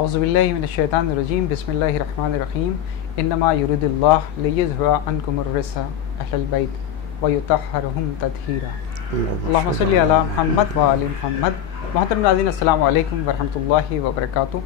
اعوذ باللہ من الشیطان الرجیم بسم اللہ الرحمن الرحیم انما یرید اللہ لیذھب عنکم الرجس اہل البیت ویطہرہم تطہیرا اللہم صلی علی محمد وآل محمد۔ محترم ناظرین السلام علیکم ورحمۃ اللہ وبرکاتہ۔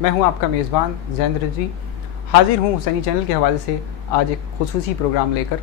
میں ہوں آپ کا میزبان زین رضوی، حاضر ہوں حسینی چینل کے حوالے سے آج ایک خصوصی پروگرام لے کر۔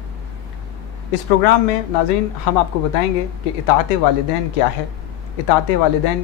اس پروگرام میں ناظرین ہم آپ کو بتائیں گے کہ اطاعت والدین کیا ہے، اطاعت والدین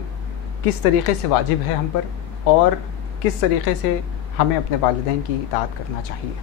کس طریقے سے واجب ہے ہم پر، اور کس طریقے سے ہمیں اپنے والدین کی اطاعت کرنا چاہیے۔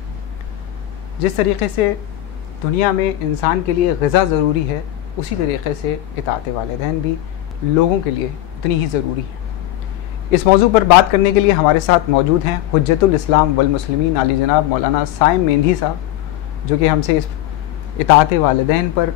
جس طریقے سے دنیا میں انسان کے لیے غذا ضروری ہے، اسی طریقے سے اطاعت والدین بھی لوگوں کے لیے اتنی ہی ضروری ہے۔ اس موضوع پر بات کرنے کے لیے ہمارے ساتھ موجود ہیں حجت الاسلام والمسلمین علی جناب مولانا سائم مہندی صاحب، جو کہ ہم سے اس اطاعت والدین پر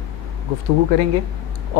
گفتگو کریں گے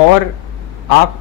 اور آپ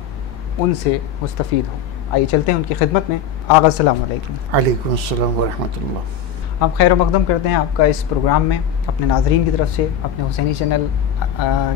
ان سے مستفید ہوں۔ آئیے چلتے ہیں ان کی خدمت میں۔ آغا السلام علیکم۔ علیکم السلام ورحمۃ اللہ۔ ہم خیر و مقدم کرتے ہیں آپ کا اس پروگرام میں، اپنے ناظرین کی طرف سے، اپنے حسینی چینل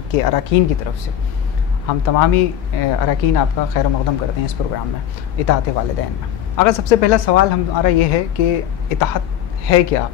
کے اراکین کی طرف سے ہم تمامی اراکین آپ کا خیر و مقدم کرتے ہیں اس پروگرام میں اطاعت والدین میں۔ اگر سب سے پہلا سوال ہمارا یہ ہے کہ اطاعت ہے کیا؟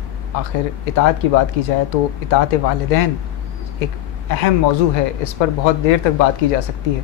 آخر اطاعت کی بات کی جائے تو اطاعت والدین ایک اہم موضوع ہے، اس پر بہت دیر تک بات کی جا سکتی ہے۔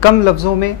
کم لفظوں میں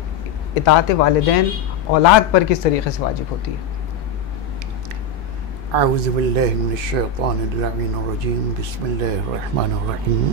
اطاعت والدین اولاد پر کس طریقے سے واجب ہوتی ہے؟ اعوذ باللہ من الشیطان اللعین الرجیم بسم اللہ الرحمن الرحیم۔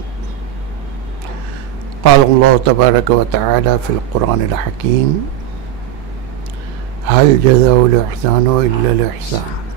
قال اللہ تبارک و تعالی فی القرآن الحکیم هل جزاء الاحسان الا الاحسان۔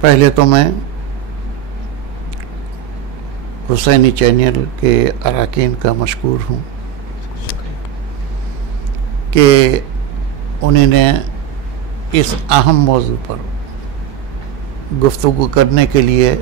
پہلے تو میں حسینی چینل کے اراکین کا مشکور ہوں کہ انہوں نے اس اہم موضوع پر گفتگو کرنے کے لیے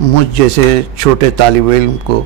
مجھ جیسے چھوٹے طالب علم کو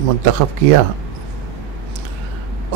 منتخب کیا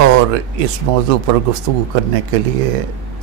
اور اس موضوع پر گفتگو کرنے کے لیے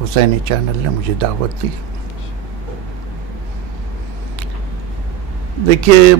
حسینی چینل نے مجھے دعوت دی۔ دیکھیے،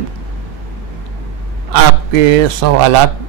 آپ کے سوالات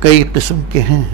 کئی قسم کے ہیں،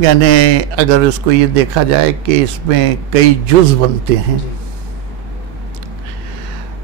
یعنی اگر اس کو یہ دیکھا جائے کہ اس میں کئی جز بنتے ہیں،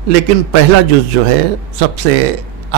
لیکن پہلا جز جو ہے سب سے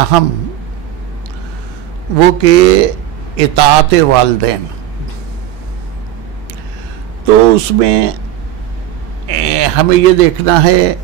اہم وہ کہ اطاعت والدین، تو اس میں ہمیں یہ دیکھنا ہے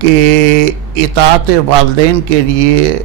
کہ اطاعت والدین کے لیے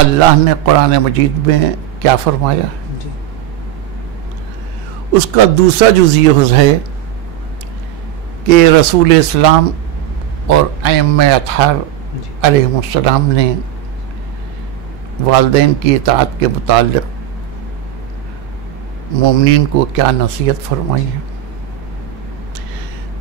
اللہ نے قرآن مجید میں کیا فرمایا۔ اس کا دوسرا جز یہ ہے کہ رسول اسلام اور ائمہ اطہار علیہم السلام نے والدین کی اطاعت کے متعلق مومنین کو کیا نصیحت فرمائی ہے۔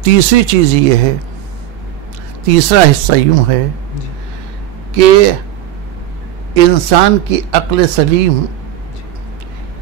تیسری چیز یہ ہے، تیسرا حصہ یوں ہے کہ انسان کی عقل سلیم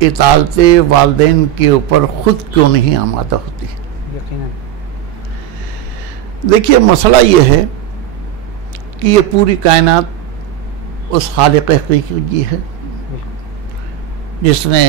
اطاعت والدین کے اوپر خود کیوں نہیں آمادہ ہوتی۔ یقیناً دیکھیے، مسئلہ یہ ہے کہ یہ پوری کائنات اس خالق حقیقی کی ہے جس نے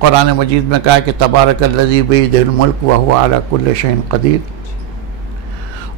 قرآن مجید میں کہا کہ تبارک الذی بیدہ الملک وہو علی کل شیء قدیر۔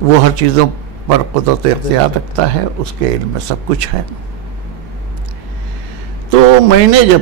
وہ ہر چیزوں پر قدرت اختیار رکھتا ہے، اس کے علم میں سب کچھ ہے۔ تو میں نے جب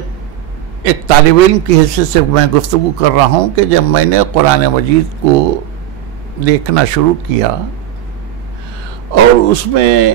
ایک طالب علم کی حیثیت سے میں گفتگو کر رہا ہوں کہ جب میں نے قرآن مجید کو دیکھنا شروع کیا اور اس میں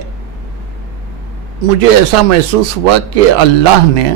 مجھے ایسا محسوس ہوا کہ اللہ نے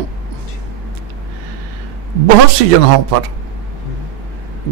بہت سی جگہوں پر،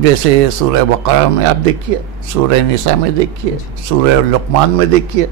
جیسے سورہ بقرہ میں آپ دیکھیے، سورہ نساء میں دیکھیے، سورہ لقمان میں دیکھیے،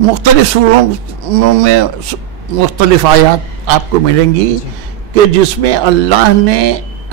مختلف سوروں میں مختلف آیات آپ کو ملیں گی کہ جس میں اللہ نے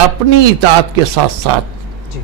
اپنی اطاعت کے ساتھ ساتھ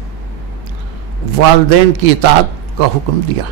والدین کی اطاعت کا حکم دیا۔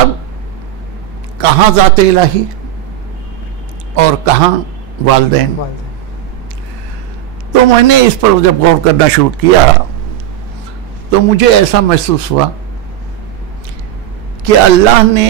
اب کہاں ذات الہی اور کہاں والدین، تو میں نے اس پر جب غور کرنا شروع کیا تو مجھے ایسا محسوس ہوا کہ اللہ نے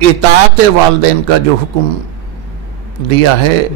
اطاعت والدین کا جو حکم دیا ہے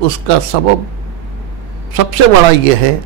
اس کا سبب سب سے بڑا یہ ہے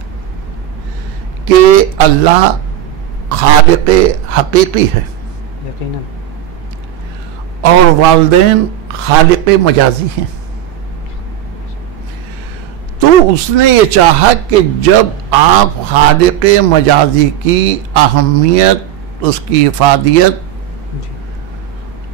کہ اللہ خالق حقیقی ہے یقیناً، اور والدین خالق مجازی ہیں. تو اس نے یہ چاہا کہ جب آپ خالق مجازی کی اہمیت، اس کی افادیت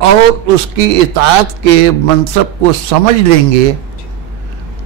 اور اس کی اطاعت کے منصب کو سمجھ لیں گے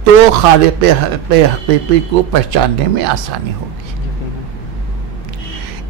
تو خالق حقیقی کو پہچاننے میں آسانی ہوگی.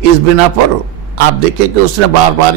اس بنا پر آپ دیکھیں کہ اس نے بار بار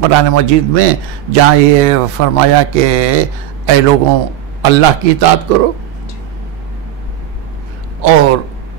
قرآن مجید میں جہاں یہ فرمایا کہ اے لوگوں اللہ کی اطاعت کرو، اور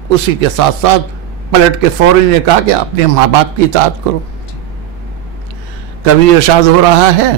اسی کے ساتھ ساتھ پلٹ کے فوراً نے کہا کہ اپنے ماں باپ کی اطاعت کرو. کبھی ارشاد ہو رہا ہے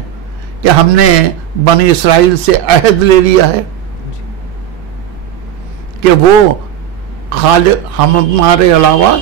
کہ ہم نے بنی اسرائیل سے عہد لے لیا ہے کہ وہ خالق ہمارے علاوہ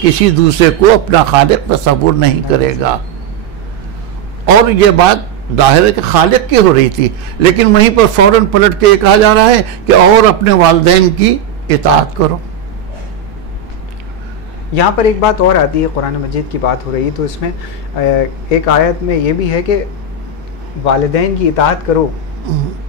کسی دوسرے کو اپنا خالق تصور نہیں کرے گا. اور یہ بات ظاہر ہے کہ خالق کی ہو رہی تھی، لیکن وہیں پر فوراً پلٹ کے یہ کہا جا رہا ہے کہ اور اپنے والدین کی اطاعت کرو. یہاں پر ایک بات اور آتی ہے، قرآن مجید کی بات ہو رہی تو اس میں ایک آیت میں یہ بھی ہے کہ والدین کی اطاعت کرو،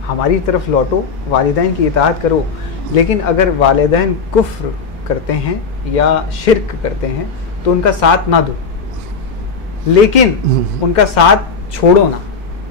ہماری طرف لوٹو، والدین کی اطاعت کرو، لیکن اگر والدین کفر کرتے ہیں یا شرک کرتے ہیں تو ان کا ساتھ نہ دو، لیکن ان کا ساتھ چھوڑو نہ.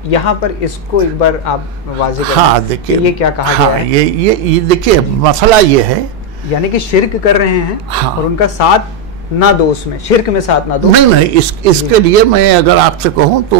یہاں پر اس کو ایک بار آپ واضح کریں. ہاں دیکھیے یہ کیا کہا گیا ہے؟ یہ دیکھیے مسئلہ یہ ہے، یعنی کہ شرک کر رہے ہیں اور ان کا ساتھ نہ دو، اس میں شرک میں ساتھ نہ دو. نہیں اس کے لیے میں اگر آپ سے کہوں تو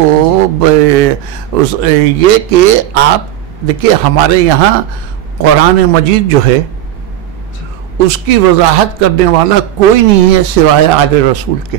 یہ کہ آپ دیکھیے ہمارے یہاں قرآن مجید جو ہے اس کی وضاحت کرنے والا کوئی نہیں ہے سوائے آل رسول کے.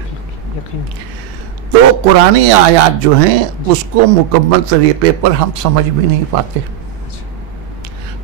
تو قرآنی آیات جو ہیں اس کو مکمل طریقے پر ہم سمجھ بھی نہیں پاتے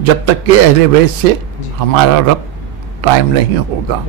جب تک کہ اہل بیت سے ہمارا ربط قائم نہیں ہوگا.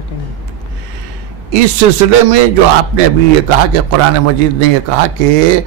اس سلسلے میں جو آپ نے ابھی یہ کہا کہ قرآن مجید نے یہ کہا کہ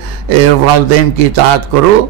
والدین کی اطاعت کرو،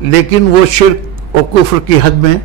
لیکن وہ شرک اور کفر کی حد میں،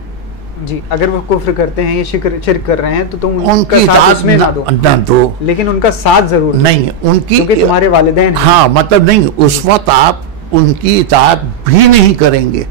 جی اگر وہ کفر کرتے ہیں یا شرک کر رہے ہیں تو تم ان کی اطاعت نہ دو، لیکن ان کا ساتھ ضرور نہیں، ان کی، کیونکہ تمہارے والدین ہیں. ہاں مطلب نہیں، اس وقت آپ ان کی اطاعت بھی نہیں کریں گے.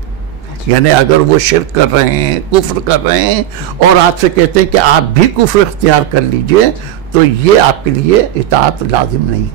یعنی اگر وہ شرک کر رہے ہیں، کفر کر رہے ہیں اور آپ سے کہتے ہیں کہ آپ بھی کفر اختیار کر لیجئے، تو یہ آپ کے لیے اطاعت لازم نہیں.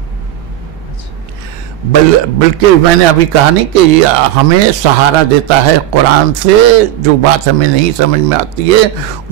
بلکہ میں نے ابھی کہا نہیں کہ ہمیں سہارا دیتا ہے قرآن سے، جو بات ہمیں نہیں سمجھ میں آتی ہے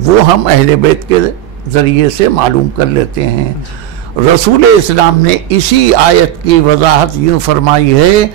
وہ ہم اہل بیت کے ذریعے سے معلوم کر لیتے ہیں. رسول اسلام نے اسی آیت کی وضاحت یوں فرمائی ہے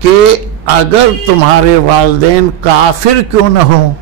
کہ اگر تمہارے والدین کافر کیوں نہ ہوں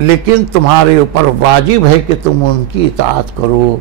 لیکن تمہارے اوپر واجب ہے کہ تم ان کی اطاعت کرو.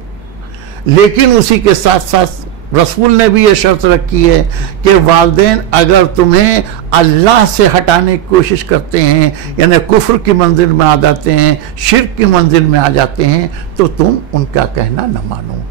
لیکن اسی کے ساتھ ساتھ رسول نے بھی یہ شرط رکھی ہے کہ والدین اگر تمہیں اللہ سے ہٹانے کی کوشش کرتے ہیں، یعنی کفر کی منزل میں آ جاتے ہیں، شرک کی منزل میں آ جاتے ہیں، تو تم ان کا کہنا نہ مانو.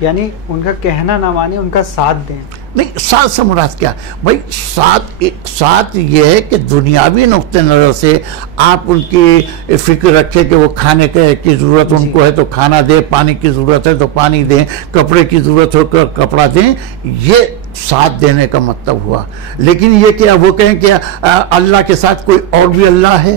یعنی ان کا کہنا نہ مانے، ان کا ساتھ دیں. نہیں، ساتھ سے مراد کیا بھائی؟ ساتھ یہ ہے کہ دنیاوی نقطہ نظر سے آپ ان کی فکر رکھیں کہ وہ کھانے کی ضرورت ان کو ہے تو کھانا دیں، پانی کی ضرورت ہے تو پانی دیں، کپڑے کی ضرورت ہو تو کپڑا دیں. یہ ساتھ دینے کا مطلب ہوا. لیکن یہ کہ وہ کہیں کہ اللہ کے ساتھ کوئی اور بھی اللہ ہے،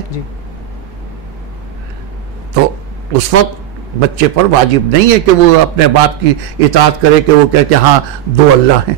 تو اس وقت بچے پر واجب نہیں ہے کہ وہ اپنے باپ کی اطاعت کرے کہ وہ کہے کہ ہاں دو اللہ ہیں.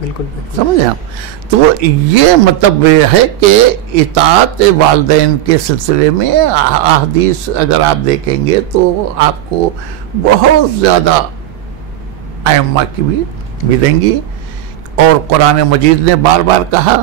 بالکل سمجھے آپ؟ تو یہ مطلب ہے کہ اطاعت والدین کے سلسلے میں احادیث اگر آپ دیکھیں گے تو آپ کو بہت زیادہ ائمہ کی بھی ملیں گی، اور قرآن مجید نے بار بار کہا.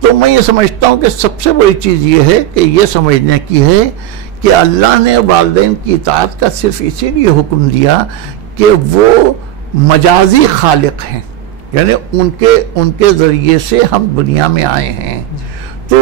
تو میں یہ سمجھتا ہوں کہ سب سے بڑی چیز یہ ہے کہ یہ سمجھنے کی ہے کہ اللہ نے والدین کی اطاعت کا صرف اسی لیے حکم دیا کہ وہ مجازی خالق ہیں، یعنی ان کے ذریعے سے ہم دنیا میں آئے ہیں. تو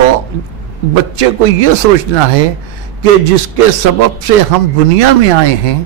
بچے کو یہ سوچنا ہے کہ جس کے سبب سے ہم دنیا میں آئے ہیں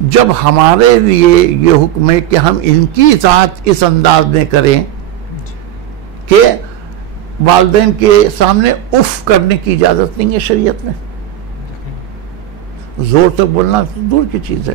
جب ہمارے لیے یہ حکم ہے کہ ہم ان کی اطاعت اس انداز میں کریں کہ والدین کے سامنے اف کرنے کی اجازت نہیں ہے شریعت میں. زور تک بولنا تو دور کی چیز ہے،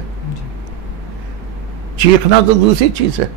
چیخنا تو دوسری چیز ہے،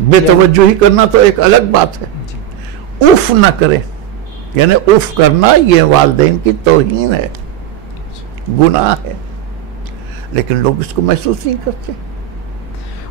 بے توجہی کرنا تو ایک الگ بات ہے. اف نہ کرے، یعنی اف کرنا یہ والدین کی توہین ہے، گناہ ہے، لیکن لوگ اس کو محسوس نہیں کرتے.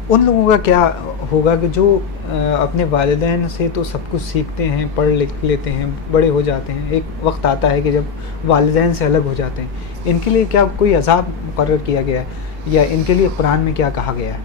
ان لوگوں کا کیا ہوگا کہ جو اپنے والدین سے تو سب کچھ سیکھتے ہیں، پڑھ لکھ لیتے ہیں، بڑے ہو جاتے ہیں، ایک وقت آتا ہے کہ جب والدین سے الگ ہو جاتے ہیں، ان کے لیے کیا کوئی عذاب مقرر کیا گیا ہے یا ان کے لیے قرآن میں کیا کہا گیا ہے؟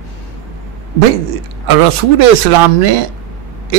بھئی رسول اسلام نے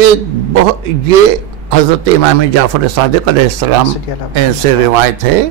ایک بہت، یہ حضرت امام جعفر صادق علیہ السلام سے روایت ہے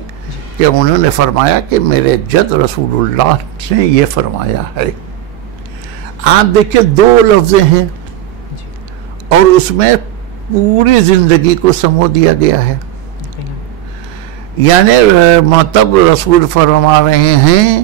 کہ انہوں نے فرمایا کہ میرے جد رسول اللہ نے یہ فرمایا ہے. آپ دیکھیں 2 لفظیں ہیں اور اس میں پوری زندگی کو سمو دیا گیا ہے. یعنی مطلب رسول فرما رہے ہیں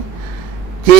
کہ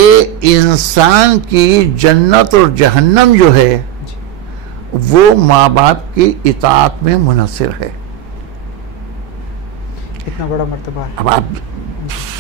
انسان کی جنت اور جہنم جو ہے وہ ماں باپ کی اطاعت میں منحصر ہے. اتنا بڑا مرتبہ ہے. اب آپ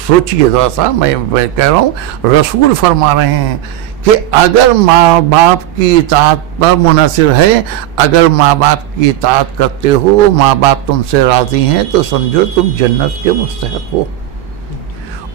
سوچئے ذرا سا، میں کہہ رہا ہوں رسول فرما رہے ہیں کہ اگر ماں باپ کی اطاعت پر منحصر ہے، اگر ماں باپ کی اطاعت کرتے ہو، ماں باپ تم سے راضی ہیں تو سمجھو تم جنت کے مستحق ہو،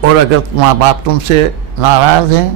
اور اگر ماں باپ تم سے ناراض ہیں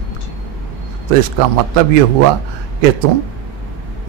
تو اس کا مطلب یہ ہوا کہ تم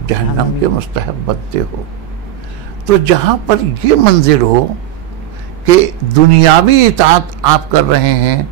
جہنم کے مستحق بنتے ہو. تو جہاں پر یہ منظر ہو کہ دنیاوی اطاعت آپ کر رہے ہیں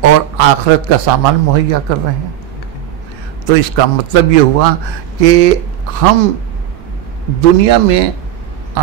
اور آخرت کا سامان مہیا کر رہے ہیں، تو اس کا مطلب یہ ہوا کہ ہم دنیا میں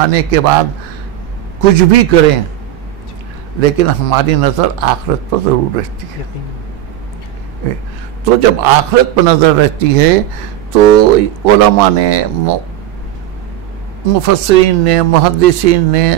آنے کے بعد کچھ بھی کریں لیکن ہماری نظر آخرت پر ضرور رہتی ہے. تو جب آخرت پر نظر رہتی ہے تو علماء نے، مفسرین نے، محدثین نے،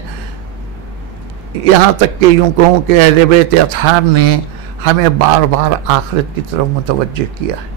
یہاں تک کہ یوں کہوں کہ اہل بیت اطہار نے ہمیں بار بار آخرت کی طرف متوجہ کیا ہے.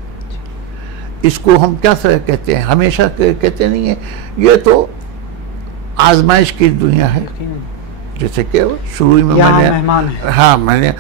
اس کو ہم کیا کہتے ہیں، ہمیشہ کہتے نہیں ہیں، یہ تو آزمائش کی دنیا ہے. جیسے کہ شروع میں میں نے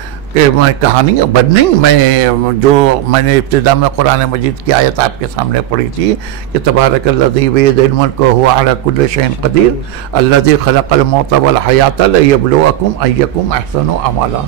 کہا نہیں، بد نہیں، میں نے ابتدا میں قرآن مجید کی آیت آپ کے سامنے پڑھی تھی کہ تبارک الذی بیدہ الملک وہو علی کل شیء قدیر الذی خلق الموت والحیاۃ لیبلوکم ایکم احسن عملا.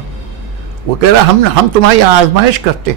وہ کہہ رہا ہم تمہاری آزمائش کرتے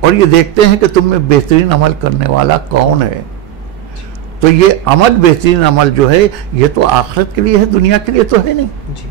اور یہ دیکھتے ہیں کہ تم میں بہترین عمل کرنے والا کون ہے. تو یہ عمل، بہترین عمل جو ہے یہ تو آخرت کے لیے ہے، دنیا کے لیے تو ہے نہیں.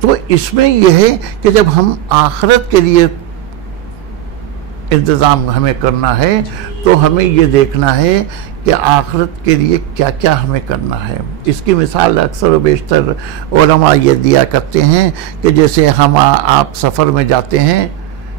تو اس میں یہ ہے کہ جب ہم آخرت کے لیے انتظام ہمیں کرنا ہے تو ہمیں یہ دیکھنا ہے کہ آخرت کے لیے کیا کیا ہمیں کرنا ہے. اس کی مثال اکثر و بیشتر علماء یہ دیا کرتے ہیں کہ جیسے آپ سفر میں جاتے ہیں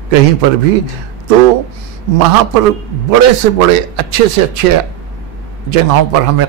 کہیں پر بھی، تو وہاں پر بڑے سے بڑے، اچھے سے اچھے جگہوں پر ہمیں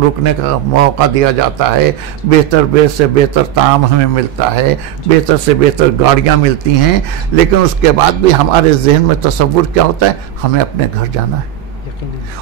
رکنے کا موقع دیا جاتا ہے، بہتر سے بہتر طعام ہمیں ملتا ہے، بہتر سے بہتر گاڑیاں ملتی ہیں، لیکن اس کے بعد بھی ہمارے ذہن میں تصور کیا ہوتا ہے، ہمیں اپنے گھر جانا ہے.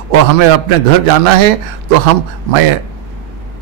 اور ہمیں اپنے گھر جانا ہے تو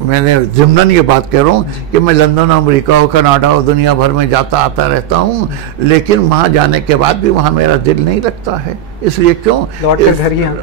میں نے ضمناً یہ بات کہہ رہا ہوں کہ میں لندن، امریکہ اور کینیڈا اور دنیا بھر میں جاتا آتا رہتا ہوں، لیکن وہاں جانے کے بعد بھی وہاں میرا دل نہیں لگتا ہے. اس لیے کیوں؟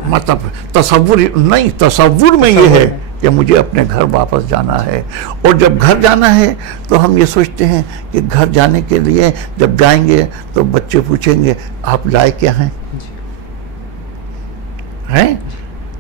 مطلب تصور میں یہ ہے کہ مجھے اپنے گھر واپس جانا ہے. اور جب گھر جانا ہے تو ہم یہ سوچتے ہیں کہ گھر جانے کے لیے جب جائیں گے تو بچے پوچھیں گے آپ لائے کیا ہیں.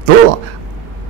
تو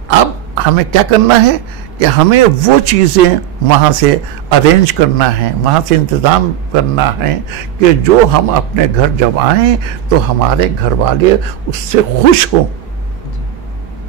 اب ہمیں کیا کرنا ہے کہ ہمیں وہ چیزیں وہاں سے ارینج کرنا ہے، وہاں سے انتظام کرنا ہے کہ جو ہم اپنے گھر جب آئیں تو ہمارے گھر والے اس سے خوش ہوں.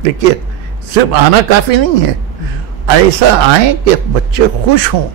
دیکھیے صرف آنا کافی نہیں ہے، ایسا آئیں کہ بچے خوش ہوں،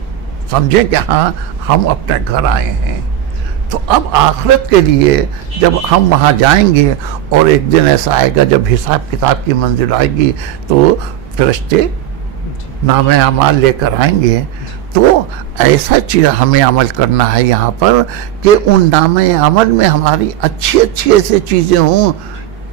سمجھیں کہ ہاں ہم اپنے گھر آئے ہیں. تو اب آخرت کے لیے جب ہم وہاں جائیں گے اور ایک دن ایسا آئے گا جب حساب کتاب کی منزل آئے گی تو فرشتے نامہ اعمال لے کر آئیں گے تو ایسا چیز ہمیں عمل کرنا ہے یہاں پر کہ ان نامہ عمل میں ہماری اچھی اچھی ایسی چیزیں ہوں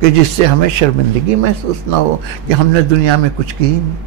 کہ جس سے ہمیں شرمندگی محسوس نہ ہو کہ ہم نے دنیا میں کچھ کی ہی نہیں.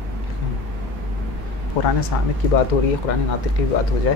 قرآن صامت کی بات ہو رہی ہے، قرآن ناطق کی بات ہو جائے،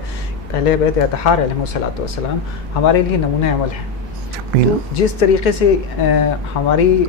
اہل بیت اطہار علیہ الصلوۃ والسلام ہمارے لیے نمونہ عمل ہے. تو جس طریقے سے ہماری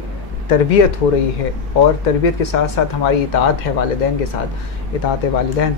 تربیت ہو رہی ہے اور تربیت کے ساتھ ساتھ ہماری اطاعت ہے والدین کے ساتھ، اطاعت والدین،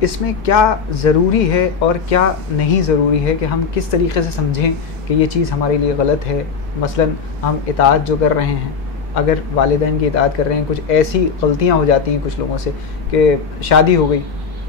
اس میں کیا ضروری ہے اور کیا نہیں ضروری ہے کہ ہم کس طریقے سے سمجھیں کہ یہ چیز ہمارے لیے غلط ہے؟ مثلا ہم اطاعت جو کر رہے ہیں، اگر والدین کی اطاعت کر رہے ہیں، کچھ ایسی غلطیاں ہو جاتی ہیں کچھ لوگوں سے کہ شادی ہو گئی،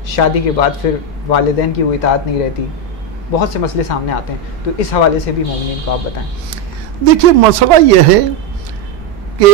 شادی کے بعد پھر والدین کی وہ اطاعت نہیں رہتی، بہت سے مسئلے سامنے آتے ہیں. تو اس حوالے سے بھی مومنین کو آپ بتائیں. دیکھیے مسئلہ یہ ہے کہ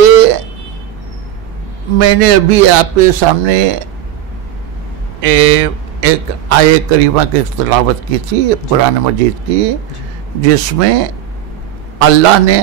میں نے ابھی آپ کے سامنے ایک آیہ کریمہ کی تلاوت کی تھی قرآن مجید کی، جس میں اللہ نے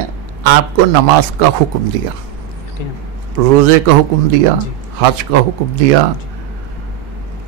آپ کو نماز کا حکم دیا، روزے کا حکم دیا، حج کا حکم دیا،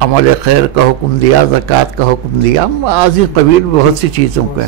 عمل خیر کا حکم دیا، زکوٰۃ کا حکم دیا، عظیم قبیل بہت سی چیزوں کا.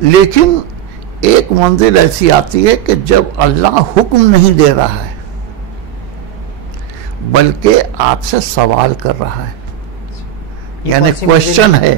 لیکن ایک منزل ایسی آتی ہے کہ جب اللہ حکم نہیں دے رہا ہے بلکہ آپ سے سوال کر رہا ہے، یعنی کوشچن ہے.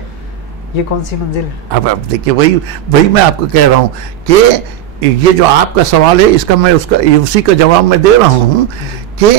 یہ کون سی منزل ہے؟ اب دیکھیے وہی میں آپ کو کہہ رہا ہوں کہ یہ جو آپ کا سوال ہے اس کا میں اسی کا جواب میں دے رہا ہوں کہ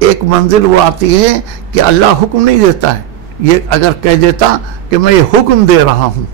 ایک منزل وہ آتی ہے کہ اللہ حکم نہیں دیتا ہے. یہ اگر کہہ دیتا کہ میں یہ حکم دے رہا ہوں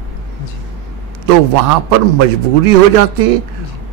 تو وہاں پر مجبوری ہو جاتی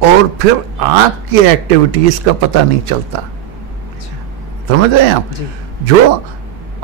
اور پھر آپ کی ایکٹیویٹیز کا پتہ نہیں چلتا. سمجھ رہے ہیں آپ؟ جو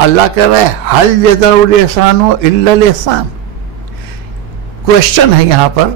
اللہ کہہ رہا ہے حل جزاء الاحسان الا الاحسان، کوشچن ہے یہاں پر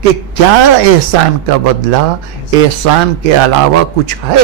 کہ کیا احسان کا بدلہ احسان کے علاوہ کچھ ہے؟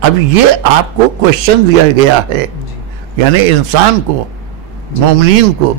اب یہ آپ کو کوشچن دیا گیا ہے، یعنی انسان کو، مومنین کو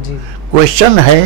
کوشچن ہے،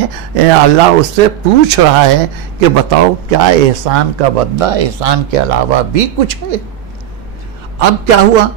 اللہ اس سے پوچھ رہا ہے کہ بتاؤ کیا احسان کا بدلہ احسان کے علاوہ بھی کچھ ہے؟ اب کیا ہوا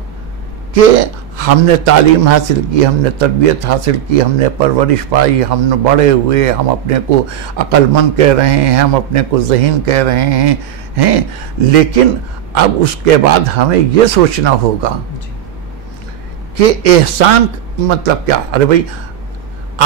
کہ ہم نے تعلیم حاصل کی، ہم نے تربیت حاصل کی، ہم نے پرورش پائی، ہم نے بڑے ہوئے، ہم اپنے کو عقل مند کہہ رہے ہیں، ہم اپنے کو ذہین کہہ رہے ہیں، لیکن اب اس کے بعد ہمیں یہ سوچنا ہوگا کہ احسان مطلب کیا؟ ارے بھائی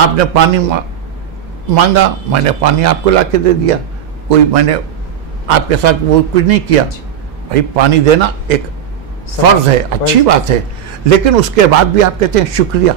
آپ نے پانی مانگا، میں نے پانی آپ کو لا کے دے دیا، کوئی میں نے آپ کے ساتھ وہ کچھ نہیں کیا. بھائی پانی دینا ایک فرض ہے، اچھی بات ہے، لیکن اس کے بعد بھی آپ کہتے ہیں شکریہ.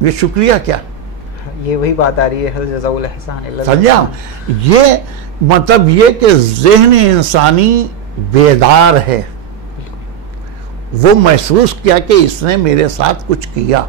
یہ شکریہ کیا؟ یہ وہی بات آ رہی ہے حل جزاء الاحسان الا سمجھا؟ یہ مطلب یہ کہ ذہن انسانی بیدار ہے، وہ محسوس کیا کہ اس نے میرے ساتھ کچھ کیا.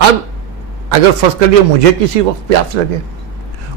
اب اگر فرض کر لیے مجھے کسی وقت پیاس لگے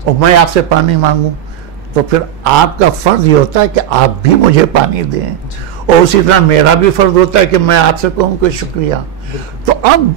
اور میں آپ سے پانی مانگوں تو پھر آپ کا فرض یہ ہوتا ہے کہ آپ بھی مجھے پانی دیں، اور اسی طرح میرا بھی فرض ہوتا ہے کہ میں آپ سے کہوں کہ شکریہ. تو اب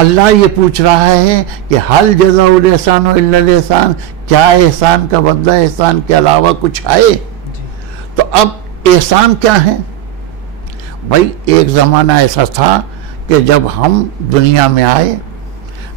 اللہ یہ پوچھ رہا ہے کہ حل جزاء الاحسان الا الاحسان، کیا احسان کا بدلہ احسان کے علاوہ کچھ ہے؟ تو اب احسان کیا ہے؟ بھائی ایک زمانہ ایسا تھا کہ جب ہم دنیا میں آئے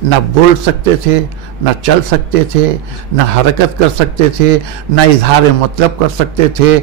نہ بول سکتے تھے، نہ چل سکتے تھے، نہ حرکت کر سکتے تھے، نہ اظہار مطلب کر سکتے تھے.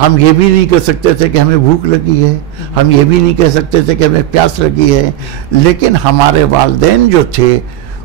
ہم یہ بھی نہیں کہہ سکتے تھے کہ ہمیں بھوک لگی ہے، ہم یہ بھی نہیں کہہ سکتے تھے کہ ہمیں پیاس لگی ہے. لیکن ہمارے والدین جو تھے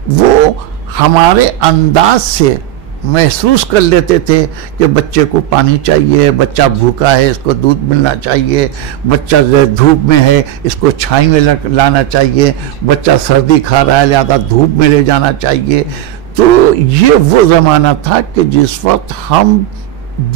وہ ہمارے انداز سے محسوس کر لیتے تھے کہ بچے کو پانی چاہیے، بچہ بھوکا ہے اس کو دودھ ملنا چاہیے، بچہ دھوپ میں ہے اس کو چھائی میں لانا چاہیے، بچہ سردی کھا رہا ہے لہذا دھوپ میں لے جانا چاہیے. تو یہ وہ زمانہ تھا کہ جس وقت ہم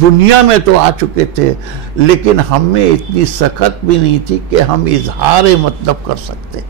دنیا میں تو آ چکے تھے لیکن ہم میں اتنی سخت بھی نہیں تھی کہ ہم اظہار مطلب کر سکتے.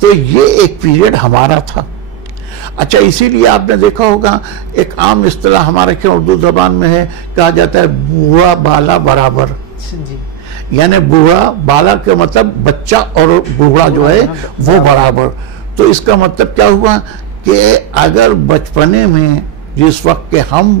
تو یہ ایک پیریڈ ہمارا تھا. اچھا اسی لیے آپ نے دیکھا ہوگا ایک عام اصطلاح ہمارے کے اردو زبان میں ہے، کہا جاتا ہے بوڑھا بالا برابر. یعنی بوڑھا بالا کے مطلب بچہ اور بوڑھا جو ہے وہ برابر. تو اس کا مطلب کیا ہوا کہ اگر بچپنے میں جس وقت کہ ہم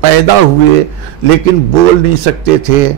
پیدا ہوئے لیکن بول نہیں سکتے تھے،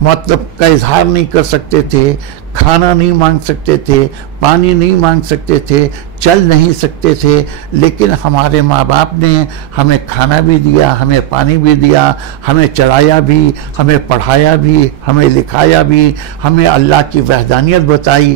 مطلب کا اظہار نہیں کر سکتے تھے، کھانا نہیں مانگ سکتے تھے، پانی نہیں مانگ سکتے تھے، چل نہیں سکتے تھے، لیکن ہمارے ماں باپ نے ہمیں کھانا بھی دیا، ہمیں پانی بھی دیا، ہمیں چلایا بھی، ہمیں پڑھایا بھی، ہمیں لکھایا بھی، ہمیں اللہ کی وحدانیت بتائی۔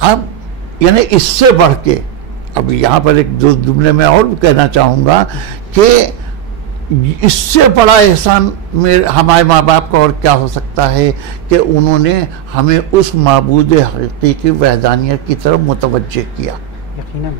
اب یعنی اس سے بڑھ کے اب یہاں پر ایک دو جملے میں اور کہنا چاہوں گا کہ اس سے بڑا احسان ہمارے ماں باپ کا اور کیا ہو سکتا ہے کہ انہوں نے ہمیں اس معبود حقیقی کی وحدانیت کی طرف متوجہ کیا۔ یقیناً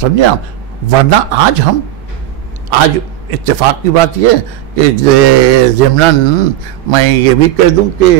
سمجھے آپ؟ ورنہ آج اتفاق کی بات یہ کہ ضمناً میں یہ بھی کہہ دوں کہ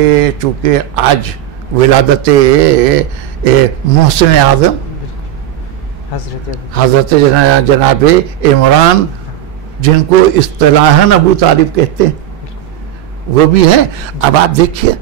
چونکہ آج ولادت محسن اعظم حضرت جناب عمران، جن کو اصطلاحاً ابو طالب کہتے ہیں، وہ بھی ہیں۔ اب آپ دیکھیے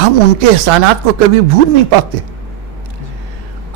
ہم ان کے احسانات کو کبھی بھول نہیں پاتے۔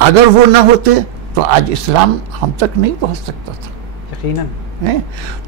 اگر وہ نہ ہوتے تو آج اسلام ہم تک نہیں پہنچ سکتا تھا۔ یقیناً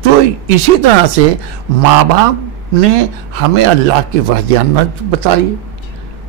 تو اسی طرح سے ماں باپ نے ہمیں اللہ کی وحدانیت بتائی،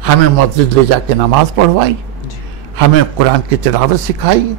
ہمیں مسجد لے جا کے نماز پڑھوائی، ہمیں قرآن کی تلاوت سکھائی،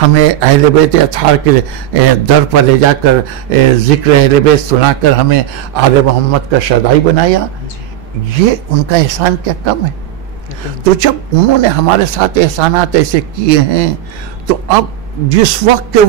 ہمیں اہل بیت اطہار کے در پر لے جا کر ذکر اہل بیت سنا کر ہمیں آل محمد کا شیدائی بنایا۔ یہ ان کا احسان کیا کم ہے؟ تو جب انہوں نے ہمارے ساتھ احسانات ایسے کیے ہیں تو اب جس وقت کہ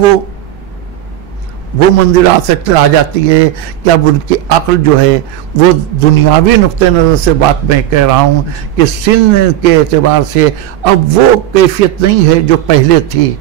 وہ منزل آ جاتی ہے کہ اب ان کی عقل جو ہے وہ دنیاوی نقطہ نظر سے بات میں کہہ رہا ہوں کہ سن کے اعتبار سے اب وہ کیفیت نہیں ہے جو پہلے تھی۔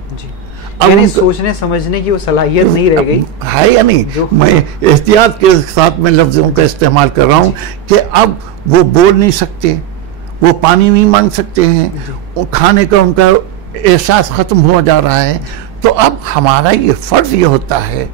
یعنی سوچنے سمجھنے کی وہ صلاحیت نہیں رہ گئی ہے یا نہیں؟ میں احتیاط کے ساتھ میں لفظوں کا استعمال کر رہا ہوں کہ اب وہ بول نہیں سکتے، وہ پانی نہیں مانگ سکتے ہیں، کھانے کا ان کا احساس ختم ہو جا رہا ہے۔ تو اب ہمارا یہ فرض یہ ہوتا ہے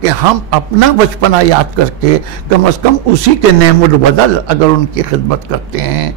کہ ہم اپنا بچپنا یاد کر کے کم از کم اسی کے نعم البدل اگر ان کی خدمت کرتے ہیں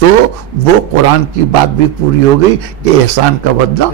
تو وہ قرآن کی بات بھی پوری ہو گئی کہ احسان کا بدلہ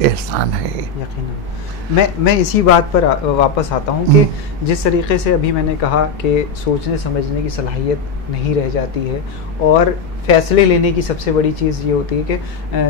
احسان ہے۔ یقیناً میں اسی بات پر واپس آتا ہوں کہ جس طریقے سے ابھی میں نے کہا کہ سوچنے سمجھنے کی صلاحیت نہیں رہ جاتی ہے اور فیصلے لینے کی سب سے بڑی چیز یہ ہوتی ہے کہ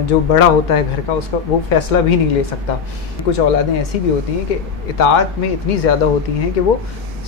جو بڑا ہوتا ہے گھر کا اس کا وہ فیصلہ بھی نہیں لے سکتا۔ کچھ اولادیں ایسی بھی ہوتی ہیں کہ اطاعت میں اتنی زیادہ ہوتی ہیں کہ وہ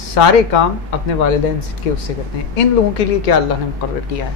سارے کام اپنے والدین کے اس سے کرتے ہیں۔ ان لوگوں کے لیے کیا اللہ نے مقرر کیا ہے؟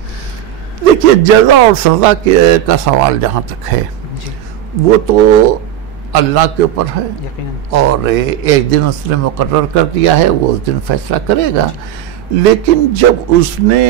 دیکھیے جزا اور سزا کا سوال جہاں تک ہے وہ تو اللہ کے اوپر ہے، اور ایک دن اس نے مقرر کر دیا ہے، وہ اس دن فیصلہ کرے گا۔ لیکن جب اس نے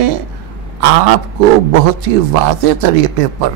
آپ کو بہت ہی واضح طریقے پر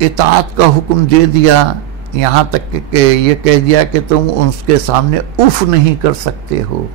اطاعت کا حکم دے دیا، یہاں تک کہ یہ کہہ دیا کہ تم اس کے سامنے اف نہیں کر سکتے ہو،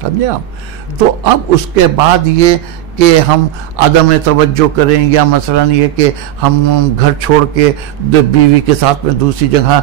سمجھے آپ؟ تو اب اس کے بعد یہ کہ ہم عدم توجہ کریں یا مثلا یہ کہ ہم گھر چھوڑ کے بیوی کے ساتھ میں دوسری جگہ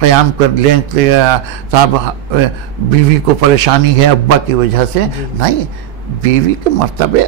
قیام کر لیں، صاحب بیوی کو پریشانی ہے ابا کی وجہ سے، نہیں، بیوی کے مرتبے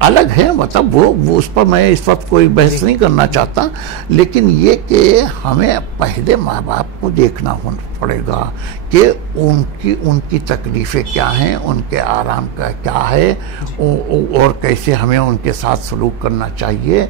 الگ ہے، مطلب وہ اس پر میں اس وقت کوئی بحث نہیں کرنا چاہتا، لیکن یہ کہ ہمیں پہلے ماں باپ کو دیکھنا پڑے گا کہ ان کی تکلیفیں کیا ہیں، ان کے آرام کا کیا ہے، اور کیسے ہمیں ان کے ساتھ سلوک کرنا چاہیے۔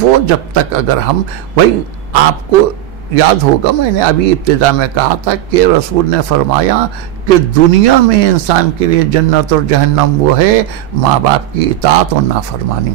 وہ جب تک اگر ہم وہی آپ کو یاد ہوگا میں نے ابھی ابتدا میں کہا تھا کہ رسول نے فرمایا کہ دنیا میں انسان کے لیے جنت اور جہنم وہ ہے ماں باپ کی اطاعت اور نافرمانی۔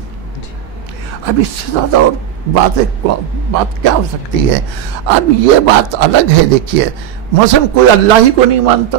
اب اس سے زیادہ اور بات کیا ہو سکتی ہے؟ اب یہ بات الگ ہے، دیکھیے مثلا کوئی اللہ ہی کو نہیں مانتا،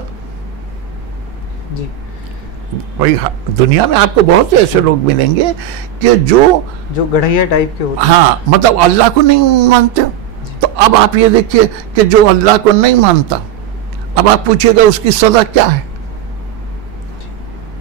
بھائی دنیا میں آپ کو بہت سے ایسے لوگ ملیں گے کہ جو گڑھیا ٹائپ کے ہوتے ہیں، ہاں مطلب اللہ کو نہیں مانتے۔ تو اب آپ یہ دیکھیے کہ جو اللہ کو نہیں مانتا، اب آپ پوچھئے گا اس کی سزا کیا ہے،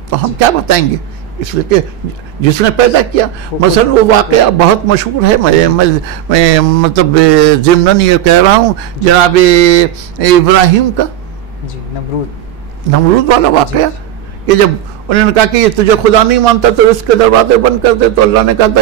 تو ہم کیا بتائیں گے؟ اس لیے کہ جس نے پیدا کیا، مثلا وہ واقعہ بہت مشہور ہے، میں مطلب ضمناً یہ کہہ رہا ہوں جناب ابراہیم کا، نمرود والا واقعہ، کہ جب انہوں نے کہا کہ یہ تجھے خدا نہیں مانتا تو اس کے دروازے بند کر دے. تو اللہ نے کہا تھا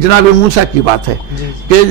جناب موسیٰ کی بات ہے کہ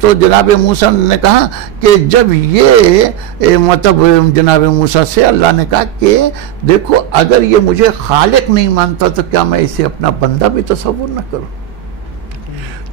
تو جناب موسیٰ نے کہا کہ جب یہ مطلب جناب موسیٰ سے اللہ نے کہا کہ دیکھو اگر یہ مجھے خالق نہیں مانتا تو کیا میں اسے اپنا بندہ بھی تصور نہ کروں.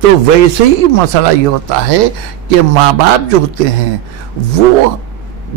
تو ویسے ہی مسئلہ یہ ہوتا ہے کہ ماں باپ جو ہوتے ہیں وہ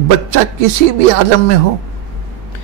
بچہ کسی بھی عالم میں ہو.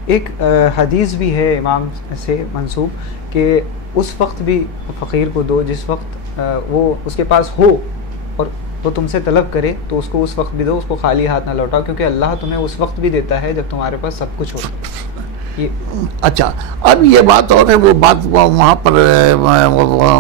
ایک حدیث بھی ہے امام سے منسوب کہ اس وقت بھی فقیر کو دو جس وقت وہ اس کے پاس ہو, اور وہ تم سے طلب کرے تو اس کو اس وقت بھی دو, اس کو خالی ہاتھ نہ لوٹاؤ, کیونکہ اللہ تمہیں اس وقت بھی دیتا ہے جب تمہارے پاس سب کچھ ہو. اچھا, اب یہ بات اور ہے, وہ بات وہاں پر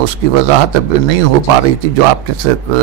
اس کی وضاحت نہیں ہو پا رہی تھی جو آپ نے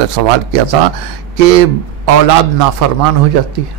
سوال کیا تھا کہ اولاد نافرمان ہو جاتی ہے.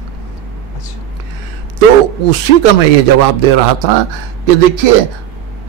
تو اسی کا میں یہ جواب دے رہا تھا کہ دیکھیے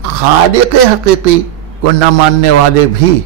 خالق حقیقی کو نہ ماننے والے بھی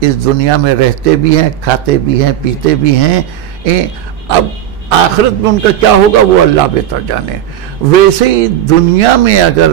اس دنیا میں رہتے بھی ہیں, کھاتے بھی ہیں, پیتے بھی ہیں. اب آخرت میں ان کا کیا ہوگا وہ اللہ بہتر جانے. ویسے ہی دنیا میں اگر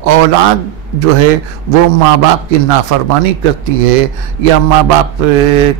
اولاد جو ہے وہ ماں باپ کی نافرمانی کرتی ہے یا ماں باپ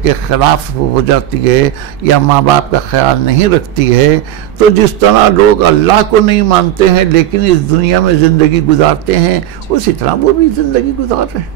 کے خلاف ہو جاتی ہے یا ماں باپ کا خیال نہیں رکھتی ہے, تو جس طرح لوگ اللہ کو نہیں مانتے ہیں لیکن اس دنیا میں زندگی گزارتے ہیں اسی طرح وہ بھی زندگی گزار رہے ہیں.